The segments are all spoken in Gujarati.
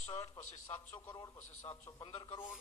67, પછી 700 કરોડ, પછી 715 કરોડ.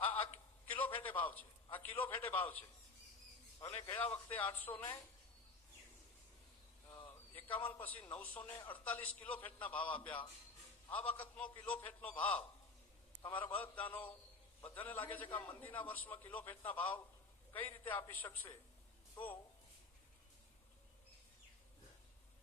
આ કિલો ફેટે ભાવ છે. આ કિલો ફેટે ભાવ છે. અને ગયા વખતે 851 પછી 948 કિલો ફેટના ભાવ આપ્યા. આ વખતનો કિલો ફેટનો ભાવ તમારા બધાને લાગે છે કે આ મંદીના વર્ષમાં કિલો ફેટના ભાવ કઈ રીતે આપી શકશે? તો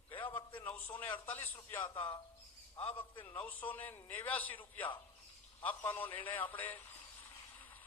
ગયા વખતે 948 રૂપિયા હતા. આ વખતે 989 રૂપિયા આપવાનો નિર્ણય આપણે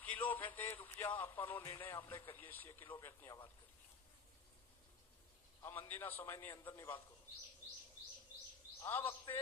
કિલો ફેટે રૂપિયા આપવાનો નિર્ણય આપણે કરીએ છીએ. કિલો ફેટની આ વાત કરીએ. આ મંદીના સમયની અંદરની વાત કરું. આ વખતે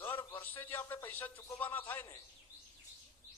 દર વર્ષે જે આપણે પૈસા ચૂકવવાના થાય ને,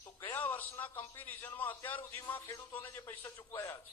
તો ગયા વર્ષના કમ્પેરિઝનમાં અત્યાર સુધીમાં ખેડૂતોને જે પૈસા ચૂકવાયા છે,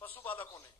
પશુપાલકોને,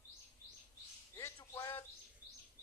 એ ચૂકવાયા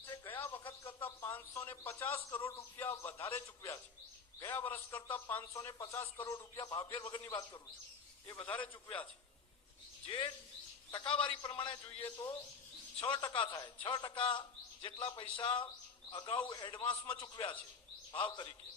છે ગયા વખત કરતા 550 કરોડ રૂપિયા વધારે ચૂકવ્યા છે. ગયા વર્ષ કરતા 550 કરોડ રૂપિયા ભાવભેર વગરની વાત કરું છું, એ વધારે ચૂકવ્યા છે. જે ટકાવારી પ્રમાણે જોઈએ તો 6% થાય. 6% જેટલા પૈસા અગાઉ એડવાન્સમાં ચૂકવ્યા છે ભાવ તરીકે.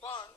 પણ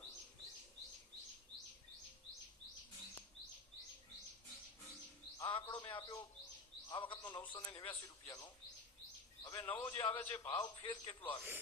આ આંકડો મેં આપ્યો આ વખતનો 989 રૂપિયાનો. હવે નવો જે આવે છે ભાવ ફેર કેટલો આવે?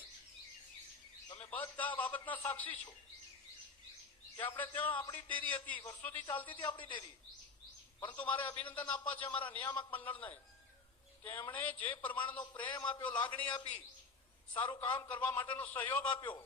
તમે બધા બાબતના સાક્ષી છો કે આપણે ત્યાં આપણી ડેરી હતી, વર્ષોથી ચાલતી હતી આપણી ડેરી. પરંતુ મારે અભિનંદન આપવા છે અમારા નિયામક મંડળને કે એમણે જે પ્રમાણનો પ્રેમ આપ્યો, લાગણી આપી, સારું કામ કરવા માટેનો સહયોગ આપ્યો,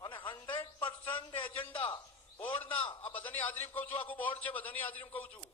અને 100% એજન્ડા બોર્ડના, આ બધાની હાજરીમાં કહું છું, આખું બોર્ડ છે બધાની હાજરીમાં કહું છું,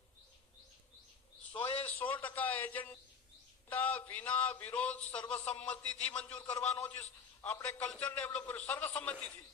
100% એજન્ડા વિના વિરોધ સર્વસંમતિથી મંજૂર કરવાનો જે આપણે કલ્ચર ડેવલપ કર્યું, સર્વસંમતિથી.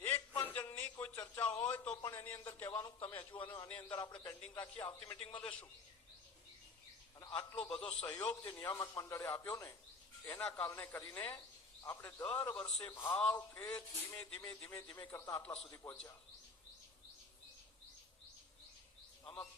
એક પણ જણની કોઈ ચર્ચા હોય તો પણ એની અંદર કહેવાનું તમે હજુ આની અંદર આપણે પેન્ડિંગ રાખીએ, આવતી મિટિંગમાં લેશું. અને આટલો બધો સહયોગ જે નિયામક મંડળે આપ્યો ને, એના કારણે કરીને આપણે દર વર્ષે ભાવ ફેર ધીમે ધીમે ધીમે ધીમે કરતા આટલા સુધી પહોંચ્યા. આમાં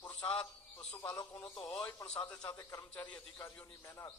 પુરુષાર્થ પશુપાલકોનો તો હોય, પણ સાથે સાથે કર્મચારી અધિકારીઓની મહેનત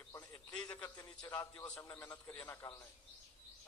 એ પણ એટલી જ અગત્યની છે. રાત દિવસ એમણે મહેનત કરી એના કારણે.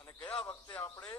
અને ગયા વખતે આપણે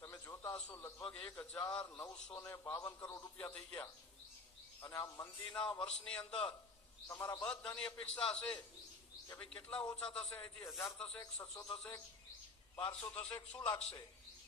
તમે જોતા હશો લગભગ 1952 કરોડ રૂપિયા થઈ ગયા. અને આ મંદીના વર્ષની અંદર તમારા બધાની અપેક્ષા હશે કે ભાઈ કેટલા ઓછા થશે, અહીંથી 1000 થશે, 600 થશે, 1200 થશે, શું લાગશે?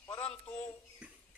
પરંતુ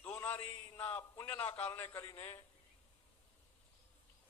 દોનારીના પુણ્યના કારણે કરીને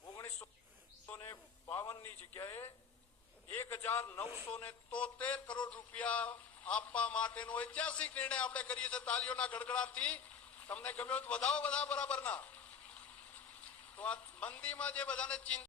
1952 ની જગ્યાએ 1973 કરોડ રૂપિયા આપવા માટેનો ઐતિહાસિક નિર્ણય આપણે કરીએ છીએ. તાલીઓના ગડગડાટથી તમને ગમ્યો તો વધાવો બધા બરાબરના. તો આ મંદીમાં જે બધાને ચિંતા